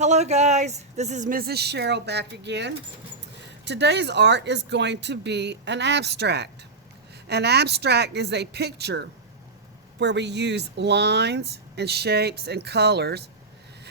Hello guys, this is Mrs. Sherrill back again. Today's art is going to be an abstract. An abstract is a picture where we use lines and shapes and colors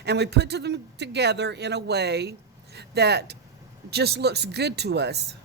and we put them together in a way that just looks good to us.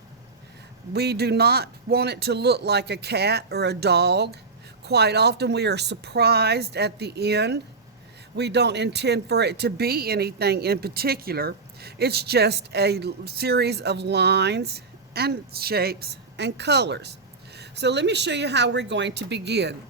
We do not want it to look like a cat or a dog. Quite often we are surprised at the end. We don't intend for it to be anything in particular. It's just a series of lines and shapes and colors. So let me show you how we're going to begin.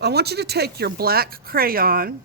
I want you to take your black crayon,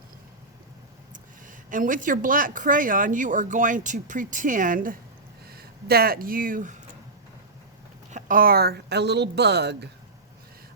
and with your black crayon you are going to pretend that you are a little bug.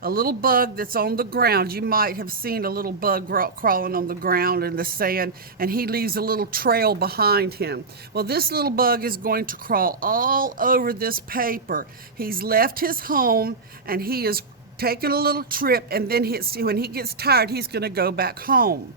A little bug that's on the ground. You might have seen a little bug crawling on the ground in the sand, and he leaves a little trail behind him. Well, this little bug is going to crawl all over this paper. He's left his home and he is taking a little trip, and then when he gets tired, he's going to go back home.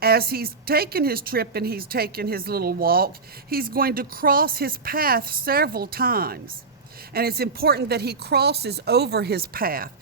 As he's taken his trip and he's taken his little walk, he's going to cross his path several times. And it's important that he crosses over his path.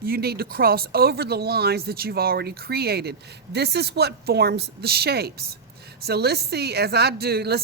You need to cross over the lines that you've already created. This is what forms the shapes. So let's see as I do mine,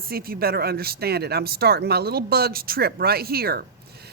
see if you better understand it. I'm starting my little bug's trip right here.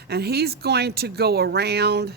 And he's going to go around,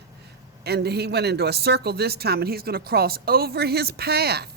and he went into a circle this time, and he's going to cross over his path.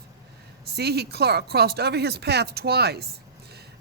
See, he crossed over his path twice.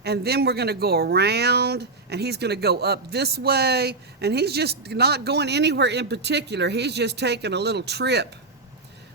And then we're going to go around, and he's going to go up this way, and he's just not going anywhere in particular. He's just taking a little trip,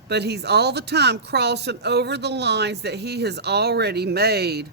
but he's all the time crossing over the lines that he has already made.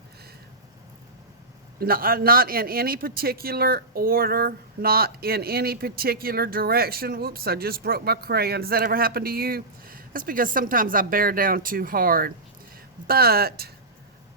Not in any particular order, not in any particular direction. Whoops, I just broke my crayon. Does that ever happen to you? That's because sometimes I bear down too hard, but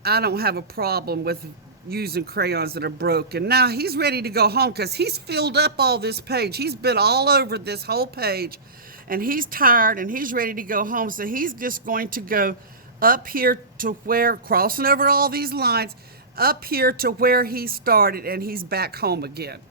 I don't have a problem with using crayons that are broken. Now he's ready to go home because he's filled up all this page. He's been all over this whole page, and he's tired and he's ready to go home. So he's just going to go up here to where, crossing over all these lines, up here to where he started, and he's back home again.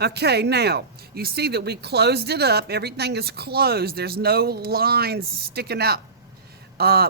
Okay, now you see that we closed it up. Everything is closed. There's no lines sticking out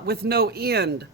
with no end.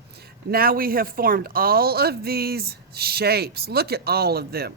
Now we have formed all of these shapes. Look at all of them.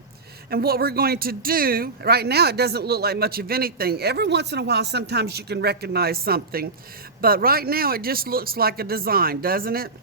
And what we're going to do, right now it doesn't look like much of anything. Every once in a while, sometimes you can recognize something. But right now it just looks like a design, doesn't it?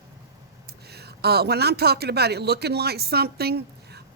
When I'm talking about it looking like something,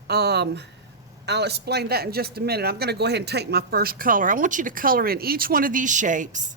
I'll explain that in just a minute. I'm going to go ahead and take my first color. I want you to color in each one of these shapes.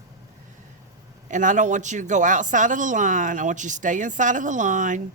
And I don't want you to go outside of the line. I want you to stay inside of the line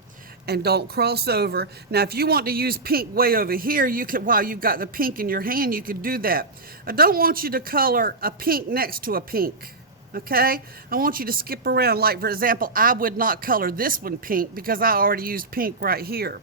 and don't cross over. Now, if you want to use pink way over here, you could, while you've got the pink in your hand, you could do that. I don't want you to color a pink next to a pink, okay? I want you to skip around. Like, for example, I would not color this one pink because I already used pink right here.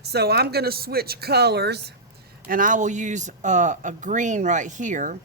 So I'm going to switch colors, and I will use a green right here.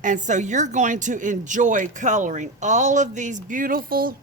And so you're going to enjoy coloring all of these beautiful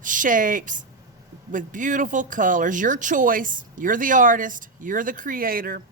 shapes with beautiful colors. Your choice. You're the artist. You're the creator.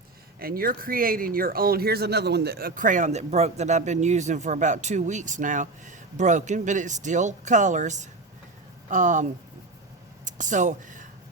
And you're creating your own. Here's another one, a crayon that broke that I've been using for about 2 weeks now. Broken, but it still colors. So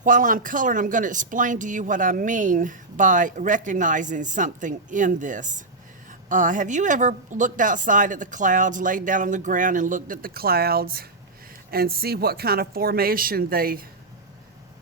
while I'm coloring, I'm going to explain to you what I mean by recognizing something in this. Have you ever looked outside at the clouds, laid down on the ground and looked at the clouds and see what kind of formation they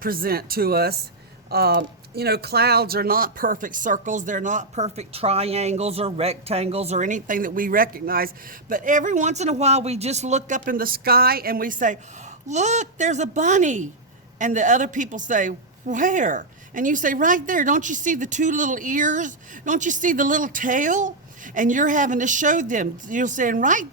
present to us? You know, clouds are not perfect circles. They're not perfect triangles or rectangles or anything that we recognize. But every once in a while, we just look up in the sky and we say, look, there's a bunny. And the other people say, where? And you say, right there. Don't you see the two little ears? Don't you see the little tail? And you're having to show them. You're saying, right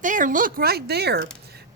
there, look, right there.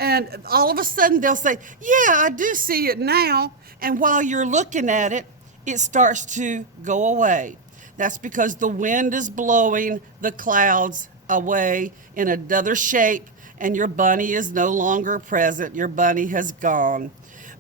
And all of a sudden they'll say, yeah, I do see it now. And while you're looking at it, it starts to go away. That's because the wind is blowing the clouds away in another shape, and your bunny is no longer present. Your bunny has gone.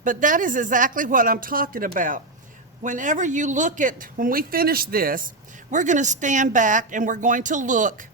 But that is exactly what I'm talking about. Whenever you look at, when we finish this, we're going to stand back and we're going to look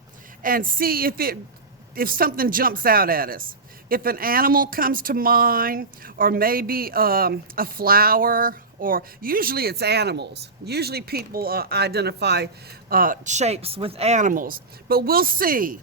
and see if something jumps out at us. If an animal comes to mind, or maybe a flower, or usually it's animals. Usually people identify shapes with animals. But we'll see.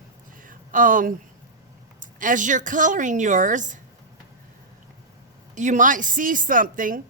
As you're coloring yours, you might see something,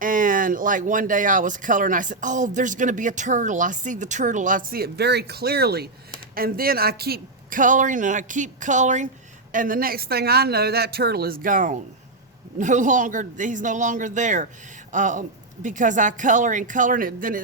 and like one day I was coloring, I said, oh, there's going to be a turtle. I see the turtle. I see it very clearly. And then I keep coloring and I keep coloring, and the next thing I know, that turtle is gone. He's no longer there, because I color and color, and then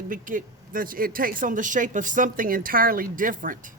it takes on the shape of something entirely different.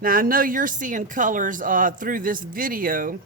Now I know you're seeing colors through this video.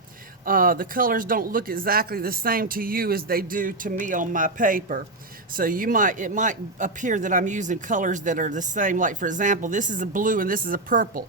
The colors don't look exactly the same to you as they do to me on my paper. So it might appear that I'm using colors that are the same. Like, for example, this is a blue and this is a purple.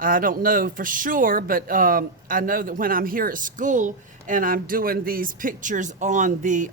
I don't know for sure, but I know that when I'm here at school and I'm doing these pictures on the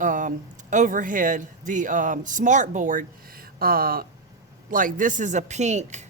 overhead, the smart board, like this is a pink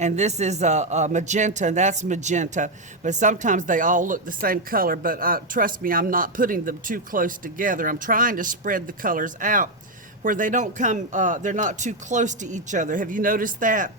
and this is a magenta, and that's magenta. But sometimes they all look the same color, but trust me, I'm not putting them too close together. I'm trying to spread the colors out where they don't come, they're not too close to each other. Have you noticed that?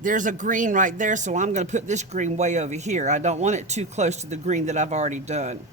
There's a green right there, so I'm going to put this green way over here. I don't want it too close to the green that I've already done.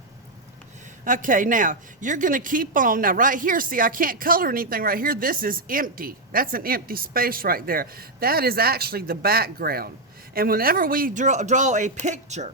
Okay, now you're going to keep on. Now right here, see, I can't color anything right here. This is empty. That's an empty space right there. That is actually the background. And whenever we draw a picture,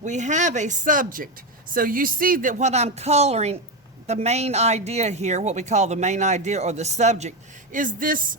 we have a subject. So you see that what I'm coloring, the main idea here, what we call the main idea or the subject, is this,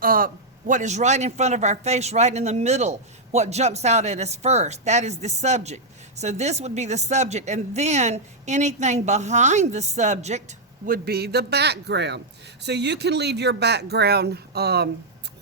what is right in front of our face, right in the middle, what jumps out at us first. That is the subject. So this would be the subject, and then anything behind the subject would be the background. So you can leave your background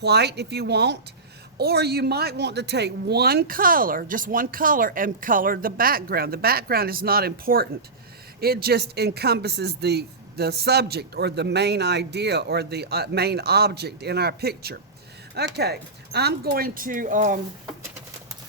white if you want, or you might want to take one color, just one color, and color the background. The background is not important. It just encompasses the subject or the main idea or the main object in our picture. Okay, I'm going to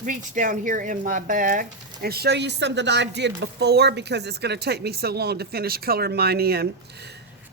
reach down here in my bag and show you some that I did before, because it's going to take me so long to finish coloring mine in.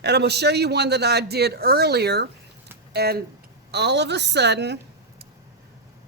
And I'm going to show you one that I did earlier, and all of a sudden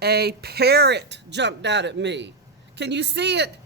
a parrot jumped out at me. Can you see it?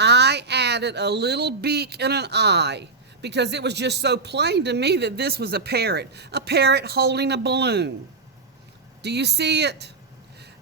I added a little beak and an eye because it was just so plain to me that this was a parrot holding a balloon. Do you see it?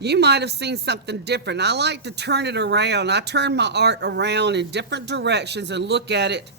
You might have seen something different. I like to turn it around. I turn my art around in different directions and look at it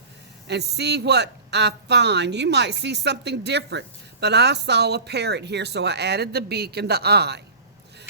and see what I find. You might see something different, but I saw a parrot here, so I added the beak and the eye.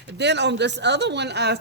Then on this other one, I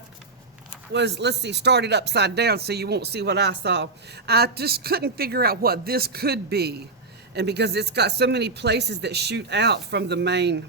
was, started upside down so you won't see what I saw. I just couldn't figure out what this could be. And because it's got so many places that shoot out from the main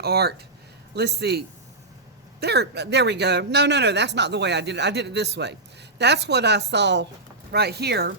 art. Let's see. There we go. No, that's not the way I did it. I did it this way. That's what I saw right here.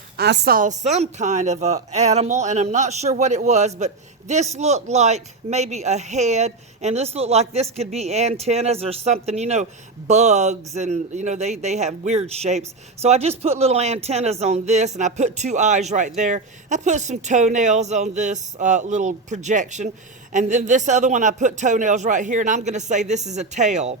I saw some kind of a animal, and I'm not sure what it was, but this looked like maybe a head, and this looked like this could be antennas or something, you know, bugs, and you know, they have weird shapes. So I just put little antennas on this, and I put two eyes right there. I put some toenails on this little projection, and then this other one I put toenails right here, and I'm going to say this is a tail.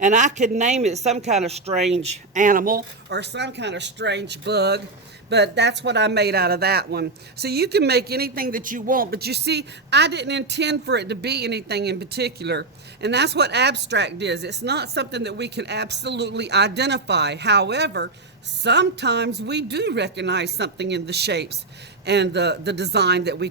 And I could name it some kind of strange animal or some kind of strange bug. But that's what I made out of that one. So you can make anything that you want, but you see, I didn't intend for it to be anything in particular. And that's what abstract is. It's not something that we can absolutely identify. However, sometimes we do recognize something in the shapes and the design that we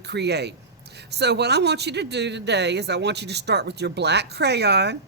create. So what I want you to do today is I want you to start with your black crayon.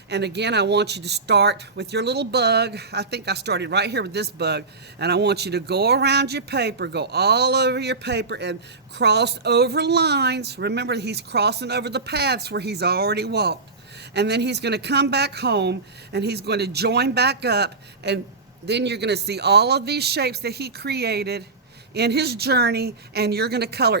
And again, I want you to start with your little bug. I think I started right here with this bug. And I want you to go around your paper, go all over your paper and cross over lines. Remember, he's crossing over the paths where he's already walked. And then he's going to come back home and he's going to join back up and Then you're going to see all of these shapes that he created in his journey, and you're going to color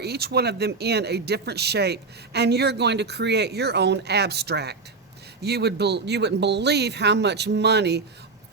each one of them in a different shape, and you're going to create your own abstract. You wouldn't believe how much money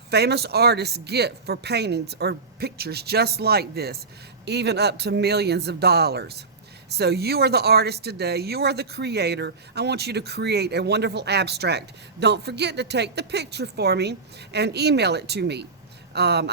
famous artists get for paintings or pictures just like this, even up to millions of dollars. So you are the artist today. You are the creator. I want you to create a wonderful abstract. Don't forget to take the picture for me and email it to me. On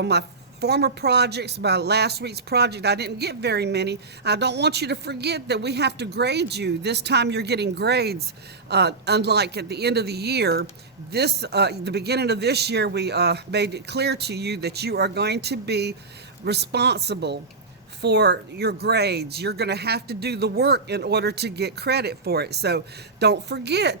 my former projects, my last week's project, I didn't get very many. I don't want you to forget that we have to grade you. This time you're getting grades, unlike at the end of the year. The beginning of this year, we made it clear to you that you are going to be responsible for your grades. You're going to have to do the work in order to get credit for it. So don't forget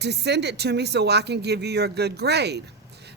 to send it to me so I can give you a good grade.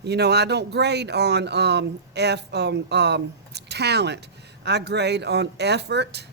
You know, I don't grade on talent. I grade on effort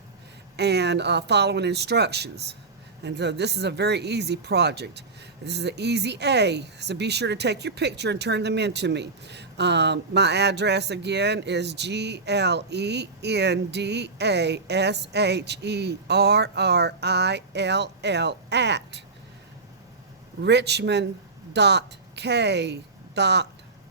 and following instructions. And so this is a very easy project. This is an easy A, so be sure to take your picture and turn them in to me. My address again is GlendaSherrill at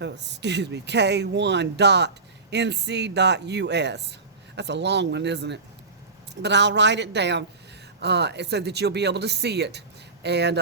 k1.nc.us. That's a long one, isn't it? But I'll write it down so that you'll be able to see it. And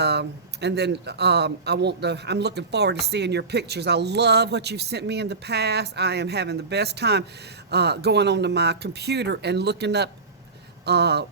then I'm looking forward to seeing your pictures. I love what you've sent me in the past. I am having the best time going onto my computer and looking up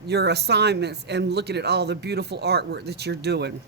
your assignments and looking at all the beautiful artwork that you're doing.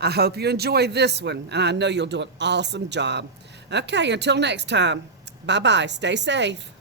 I hope you enjoy this one, and I know you'll do an awesome job. Okay, until next time, bye-bye. Stay safe.